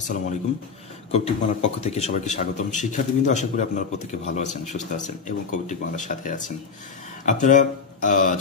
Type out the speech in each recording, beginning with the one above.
আসসালামু আলাইকুম। কবিটিক বাংলার পক্ষ থেকে সবাইকে স্বাগতম। শিক্ষার্থীবৃন্দ, আশা করি আপনারা প্রত্যেকে ভালো আছেন, সুস্থ আছেন এবং কবিটিক বাংলার সাথে আছেন। আপনারা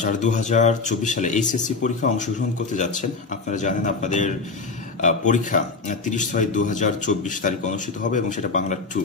যারা 2024 সালে এইচএসসি পরীক্ষা অংশগ্রহণ করতে যাচ্ছেন, আপনারা জানেন আপনাদের পরীক্ষা 30/6/2024 তারিখ অনুষ্ঠিত হবে এবং সেটা বাংলা 2।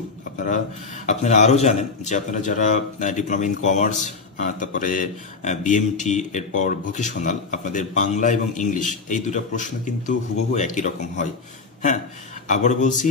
আপনারা আরো জানেন যে আপনারা যারা ডিপ্লোমা ইন কমার্স, তারপরে বিএমটি, এরপর ভোকেশনাল, আপনাদের বাংলা এবং ইংলিশ এই দুটো প্রশ্ন কিন্তু হুবহু একই রকম হয়। হ্যাঁ, আবারও বলছি,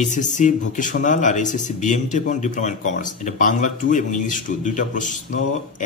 এইচএসসি ভোকেশনাল আর এইচএসসি বিএমটি এবং ডিপ্লোমা ইন কমার্স, এটা বাংলা 2 এবং ইংলিশ 2 দুইটা প্রশ্ন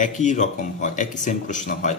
একই রকম হয়, একই সেম প্রশ্ন হয়।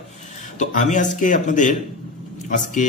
তো আমি আজকে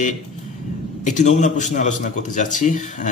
একটি নমুনা প্রশ্ন আলোচনা করতে যাচ্ছি,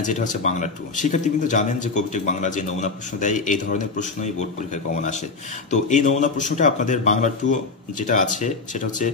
যেটা হচ্ছে বাংলা 2। শিক্ষার্থীবৃন্দ জানেন যে কবিটেক বাংলা যে নমুনা প্রশ্ন দেয়, এই ধরনের প্রশ্নই বোর্ড পরীক্ষায় কমন আসে। তো এই নমুনা প্রশ্নটা আপনাদের বাংলা 2 যেটা আছে সেটা হচ্ছে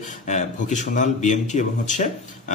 ভোকেশনাল, বিএমটি এবং হচ্ছে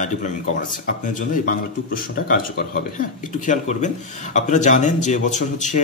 ডিপ্লোমা ইন কমার্স, আপনার জন্য এই বাংলা 2 প্রশ্নটা কার্যকর হবে। হ্যাঁ, একটু খেয়াল করবেন। আপনারা জানেন যে বছর হচ্ছে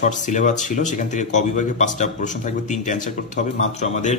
শর্ট সিলেবাস ছিল, সেখান থেকে ক বিভাগে 5টা প্রশ্ন থাকবে, 3টা অ্যান্সার করতে হবে। মাত্র আমাদের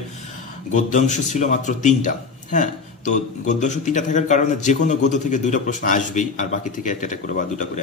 গদ্যাংশ ছিল মাত্র 3টা। হ্যাঁ, তো গদ্যাংশ 3টা থাকার কারণে যে কোনো গদ্য থেকে 2টা প্রশ্ন আসবেই, আর বাকি থেকে একটা করে বা 2টা করে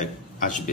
আসবে।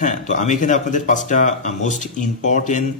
হ্যাঁ, তো আমি এখানে আপনাদের 5টা মোস্ট ইম্পর্টেন্ট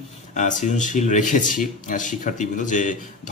সৃজনশীল রেখেছি শিক্ষার্থীবৃন্দ, যে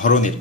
ধরনের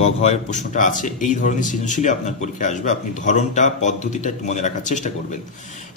গ ঘ এর প্রশ্নটা আছে, এই ধরনের সৃজনশীলই আপনার পরীক্ষায় আসবে। আপনি ধরনটা, পদ্ধতিটা একটু মনে রাখার চেষ্টা করবেন।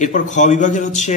এরপর খ বিভাগের হচ্ছে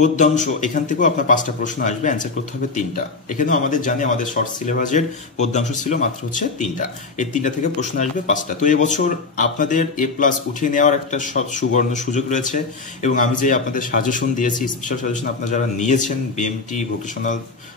পদ্যাংশ, এখান থেকেও আপনার 5টা প্রশ্ন আসবে, অ্যান্সার করতে হবে 3টা। এখানেও আমাদের শর্ট সিলেবাসের পদ্যাংশ ছিল মাত্র হচ্ছে 3টা। এই 3টা থেকে প্রশ্ন আসবে 5টা। তো এবছর আপনাদের A+ উঠিয়ে নেওয়ার একটা সুবর্ণ সুযোগ রয়েছে, এবং আমি যে আপনাদের সাজেশন দিয়েছি, স্পেশাল সাজেশন আপনারা যারা নিয়েছেন, বিএমটি, ভোকেশনাল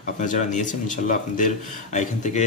আপনারা যারা নিয়েছেন, ইনশাল্লাহ আপনাদের এখান থেকে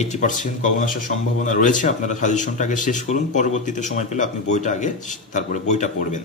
80% কমন আসার সম্ভাবনা রয়েছে। আপনারা সাজেশনটা আগে শেষ করুন, পরবর্তীতে সময় পেলে আপনি বইটা আগে, তারপরে বইটা পড়বেন।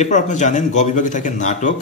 এরপর আপনারা জানেন গ বিভাগে থাকে নাটক।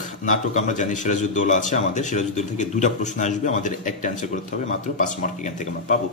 আমরা জানি সিরাজউদ্দৌলা আছে, আমাদের সিরাজউদ্দৌলা থেকে 2টা প্রশ্ন আসবে, আমাদের একটা অ্যান্সার করতে হবে, মাত্র 5 মার্ক এখান থেকে আমরা পাবো।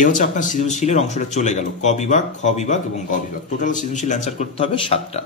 এই হচ্ছে আপনার সৃজনশীলের অংশটা চলে গেল। ক বিভাগ, খ বিভাগ এবং গ বিভাগ, টোটাল সৃজনশীল অ্যান্সার করতে হবে 7টা।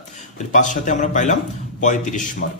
5 সাথে আমরা পাইলাম 35 মার্ক।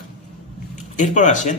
এরপর আসেন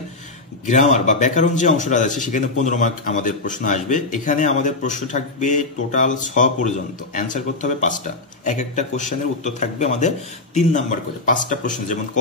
গ্রামার বা ব্যাকরণ যে অংশটা আছে, সেখানে 15 মার্ক আমাদের প্রশ্ন আসবে। এখানে আমাদের প্রশ্ন থাকবে টোটাল 6 পর্যন্ত, অ্যান্সার করতে হবে 5টা। এক একটা কোশ্চেনের উত্তর থাকবে আমাদের 3 নাম্বার করে, 5টা প্রশ্ন, যেমন ক,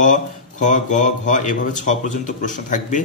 খ, গ, ঘ, এভাবে 6 পর্যন্ত প্রশ্ন থাকবে।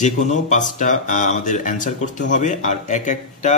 যে কোনো 5টা আমাদের অ্যান্সার করতে হবে, আর এক একটা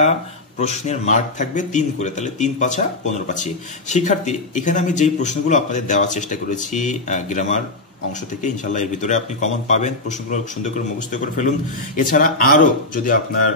প্রশ্নের মার্ক থাকবে 3 করে, তাহলে 3 5 15 পাচ্ছি। শিক্ষার্থী, এখানে আমি যেই প্রশ্নগুলো আপনাদের দেওয়ার চেষ্টা করেছি গ্রামার অংশ থেকে, ইনশাল্লাহ এর ভিতরে আপনি কমন পাবেন। প্রশ্নগুলো সুন্দর করে মুখস্থ করে ফেলুন। এছাড়া আরো যদি আপনার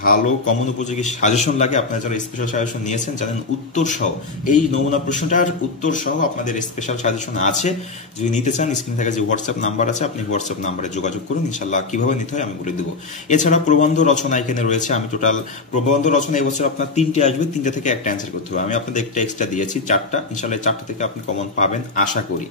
ভালো কমন উপযোগী সাজেশন লাগে, আপনারা যারা স্পেশাল সাজেশন নিয়েছেন জানেন, উত্তর সহ এই নমুনা প্রশ্নটার উত্তর সহ আপনাদের স্পেশাল সাজেশন আছে। যদি নিতে চান, স্ক্রিনে থাকা যে হোয়াটসঅ্যাপ নাম্বার আছে, আপনি হোয়াটসঅ্যাপ নাম্বারে যোগাযোগ করুন, ইনশাল্লাহ কিভাবে নিতে হয় আমি বলে দেবো। এছাড়া প্রবন্ধ রচনা এখানে রয়েছে। আমি টোটাল প্রবন্ধ রচনা এবছর আপনার 3টে আসবে, 3টা থেকে একটা অ্যান্সার করতে হবে। আমি আপনাদের একটা এক্সট্রা দিয়েছি 4টা, ইনশাল্লাহ 4টা থেকে আপনি কমন পাবেন আশা করি।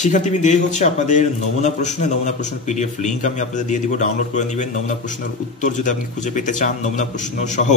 শিক্ষার্থীবৃন্দ, এই হচ্ছে আপনাদের নমুনা প্রশ্নের পিডিএফ লিংক আমি আপনাদের দিয়ে দিব, ডাউনলোড করে নেবেন। নমুনা প্রশ্নের উত্তর যদি আপনি খুঁজে পেতে চান, নমুনা প্রশ্ন সহ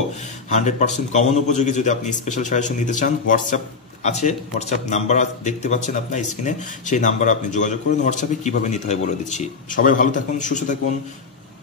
100% কমন উপযোগী যদি আপনি স্পেশাল সাজেশন নিতে চান, হোয়াটসঅ্যাপ আছে, হোয়াটসঅ্যাপ নাম্বার দেখতে পাচ্ছেন আপনার স্ক্রিনে, সেই নাম্বার আপনি যোগাযোগ করুন। হোয়াটসঅ্যাপে কিভাবে নিতে হয় বলে দিচ্ছি। সবাই ভালো থাকুন, সুস্থ থাকুন,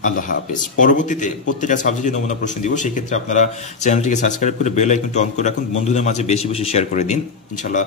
আল্লাহ হাফেজ। পরবর্তীতে প্রত্যেকটা সাবজেক্টে নমুনা প্রশ্ন দিব, সেই ক্ষেত্রে আপনারা চ্যানেলটিকে সাবস্ক্রাইব করে বেল আইকনটি অন করে রাখুন, বন্ধুদের মাঝে বেশি বেশি শেয়ার করে দিন, ইনশাল্লাহ।